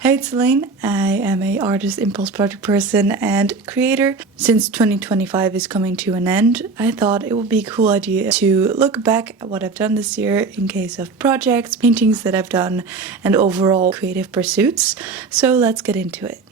Hey, it's Eline. I am a artist, impulse project person, and creator. Since 2025 is coming to an end, I thought it would be a cool idea to look back at what I've done this year in case of projects, paintings that I've done, and overall creative pursuits. So let's get into it.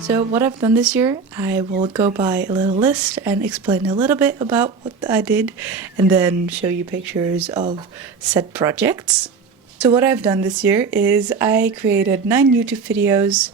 So what I've done this year, I will go by a little list and explain a little bit about what I did and then show you pictures of said projects. So what I've done this year is I created 9 YouTube videos.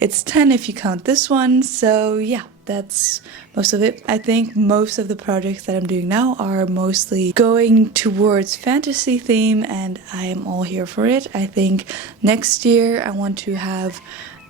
It's 10 if you count this one, so yeah, that's most of it. I think most of the projects that I'm doing now are mostly going towards fantasy theme and I am all here for it. I think next year I want to have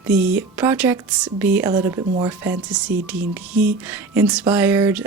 the projects be a little bit more fantasy D&D inspired,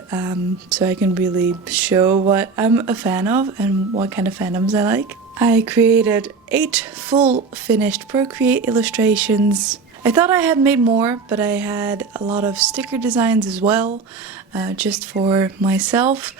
so I can really show what I'm a fan of and what kind of fandoms I like. I created 8 full finished Procreate illustrations. I thought I had made more, but I had a lot of sticker designs as well, just for myself.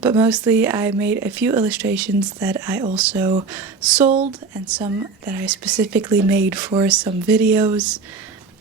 But mostly I made a few illustrations that I also sold and some that I specifically made for some videos.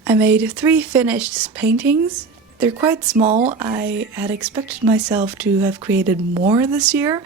I made 3 finished paintings. They're quite small. I had expected myself to have created more this year,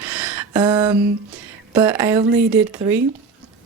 but I only did 3.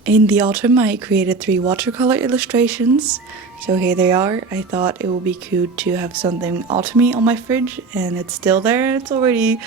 In the autumn I created 3 watercolor illustrations. So here they are. I thought it would be cute to have something autumny on my fridge, and it's still there. It's already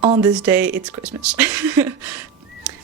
on this day, it's Christmas.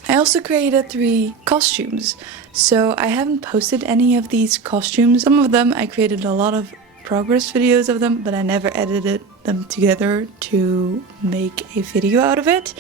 I also created 3 costumes. So I haven't posted any of these costumes. Some of them I created a lot of progress videos of them, but I never edited them together to make a video out of it.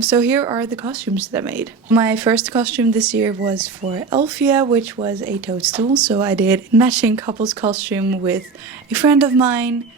So here are the costumes that I made. My first costume this year was for Elphia, which was a toadstool. So I did matching couples costume with a friend of mine.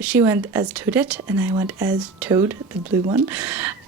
She went as Toadette and I went as Toad, the blue one.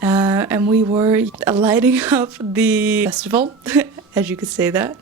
And we were lighting up the festival, as you could say that.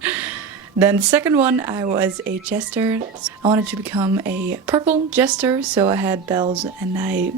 Then the second one, I was a jester. I wanted to become a purple jester, so I had bells and I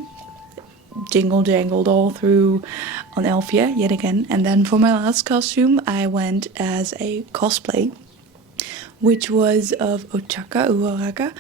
jingled all through on Elphia yet again. And then for my last costume, I went as a cosplay, which was of Ochaka Uoraka,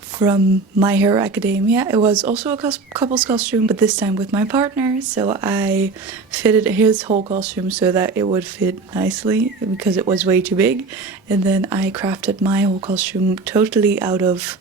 from My Hero Academia. It was also a couple's costume, but this time with my partner, so I fitted his whole costume so that it would fit nicely because it was way too big, and then I crafted my whole costume totally out of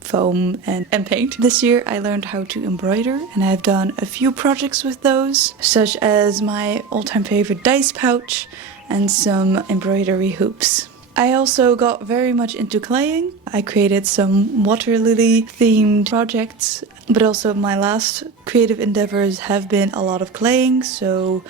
foam and paint. This year I learned how to embroider, and I've done a few projects with those, such as my all-time favorite dice pouch and some embroidery hoops. I also got very much into claying. I created some water lily themed projects, but also my last creative endeavors have been a lot of claying, so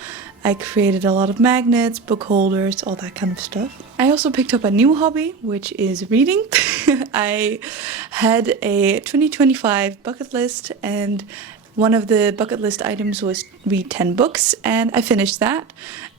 I created a lot of magnets, book holders, all that kind of stuff. I also picked up a new hobby, which is reading. I had a 2025 bucket list, and one of the bucket list items was read 10 books, and I finished that.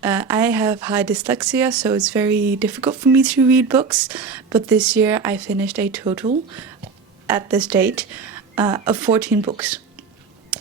I have high dyslexia, so it's very difficult for me to read books, but this year I finished a total, at this date, of 14 books.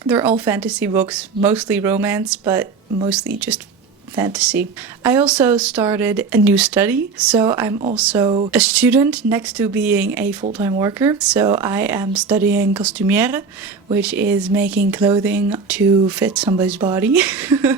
They're all fantasy books, mostly romance, but mostly just fantasy. I also started a new study, so I'm also a student next to being a full-time worker. So I am studying costumière, which is making clothing to fit somebody's body.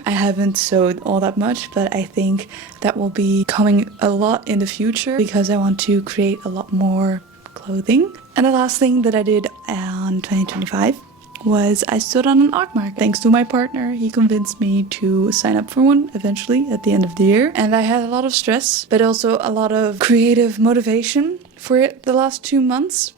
I haven't sewed all that much, but I think that will be coming a lot in the future because I want to create a lot more clothing. And the last thing that I did in 2025 was I stood on an art market. Thanks to my partner, he convinced me to sign up for one eventually at the end of the year. And I had a lot of stress, but also a lot of creative motivation for it the last 2 months.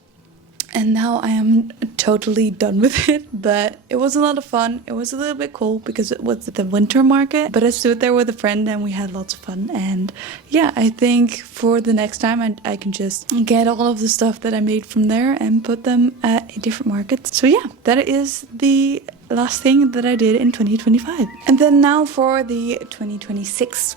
And now I am totally done with it, but it was a lot of fun. It was a little bit cold because it was the winter market, but I stood there with a friend and we had lots of fun. And yeah, I think for the next time I can just get all of the stuff that I made from there and put them at a different market. So yeah, that is the last thing that I did in 2025. And then now for the 2026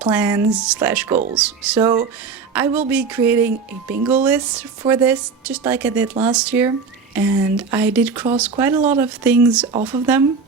plans / goals. So I will be creating a bingo list for this, just like I did last year. And I did cross quite a lot of things off of them.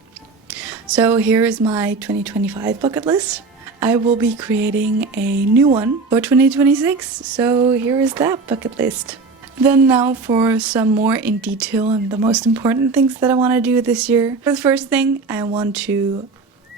So here is my 2025 bucket list. I will be creating a new one for 2026, so here is that bucket list. Then now for some more in detail and the most important things that I want to do this year. For the first thing, I want to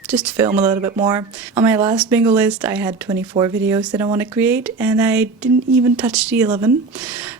just film a little bit more. On my last bingo list I had 24 videos that I want to create and I didn't even touch the 11.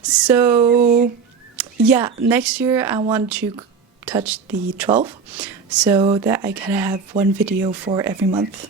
So yeah, next year I want to touch the 12 so that I can have one video for every month.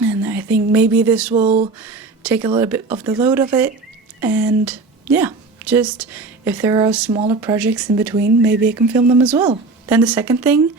And I think maybe this will take a little bit of the load of it, and yeah, just if there are smaller projects in between, maybe I can film them as well. Then the second thing,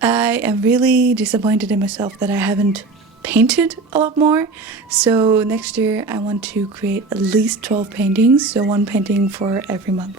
I am really disappointed in myself that I haven't painted a lot more. So next year I want to create at least 12 paintings, so one painting for every month.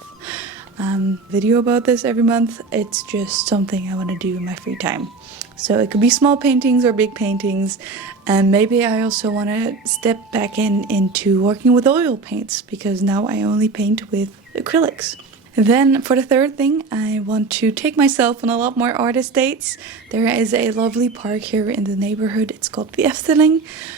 Video about this every month. It's just something I want to do in my free time. So it could be small paintings or big paintings, and maybe I also want to step back into working with oil paints, because now I only paint with acrylics. Then for the third thing, I want to take myself on a lot more artist dates. There is a lovely park here in the neighborhood. It's called the Efteling,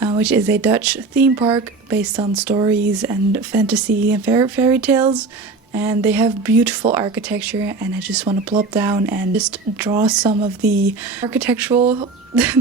which is a Dutch theme park based on stories and fantasy and fairy tales. And they have beautiful architecture, and I just want to plop down and just draw some of the architectural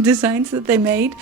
designs that they made.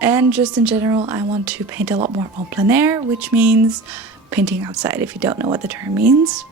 And just in general, I want to paint a lot more en plein air, which means painting outside, if you don't know what the term means.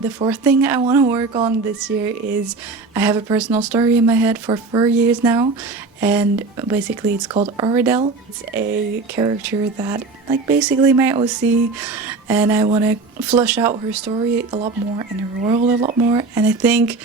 The fourth thing I want to work on this year is I have a personal story in my head for 4 years now, and basically it's called Aradel. It's a character that, like, basically my OC, and I want to flesh out her story a lot more and her world a lot more. And I think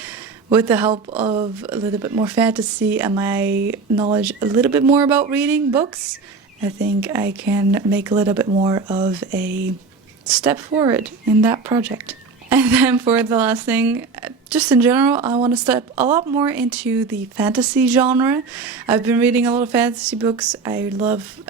with the help of a little bit more fantasy and my knowledge a little bit more about reading books, I think I can make a little bit more of a step forward in that project. And then for the last thing, just in general, I want to step a lot more into the fantasy genre. I've been reading a lot of fantasy books. I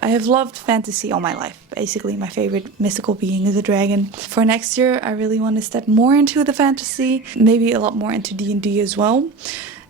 have loved fantasy all my life. Basically, my favorite mystical being is a dragon. For next year, I really want to step more into the fantasy, maybe a lot more into D&D as well.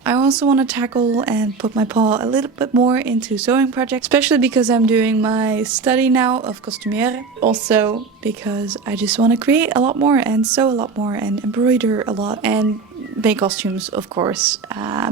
I also want to tackle and put my paw a little bit more into sewing projects, especially because I'm doing my study now of costumière. Also because I just want to create a lot more and sew a lot more and embroider a lot and make costumes, of course,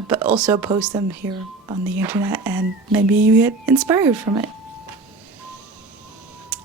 but also post them here on the internet, and maybe you get inspired from it.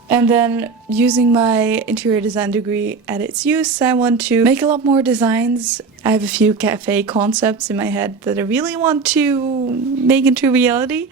And then, using my interior design degree at its use, I want to make a lot more designs. I have a few cafe concepts in my head that I really want to make into reality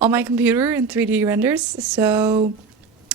on my computer in 3D renders. So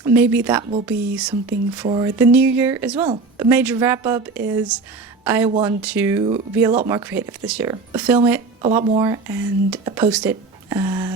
maybe that will be something for the new year as well. A major wrap up is I want to be a lot more creative this year. Film it a lot more and post it.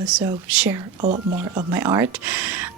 So share a lot more of my art.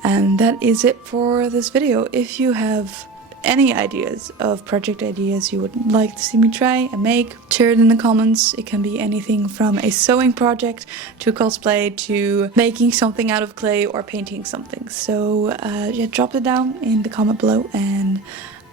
And that is it for this video. If you have any ideas of project ideas you would like to see me try and make, share it in the comments. It can be anything from a sewing project to cosplay to making something out of clay or painting something. So yeah, drop it down in the comment below and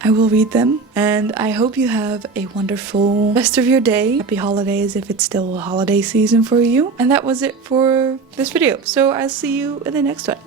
I will read them. And I hope you have a wonderful rest of your day. Happy holidays if it's still holiday season for you. And that was it for this video. So I'll see you in the next one.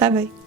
Bye bye.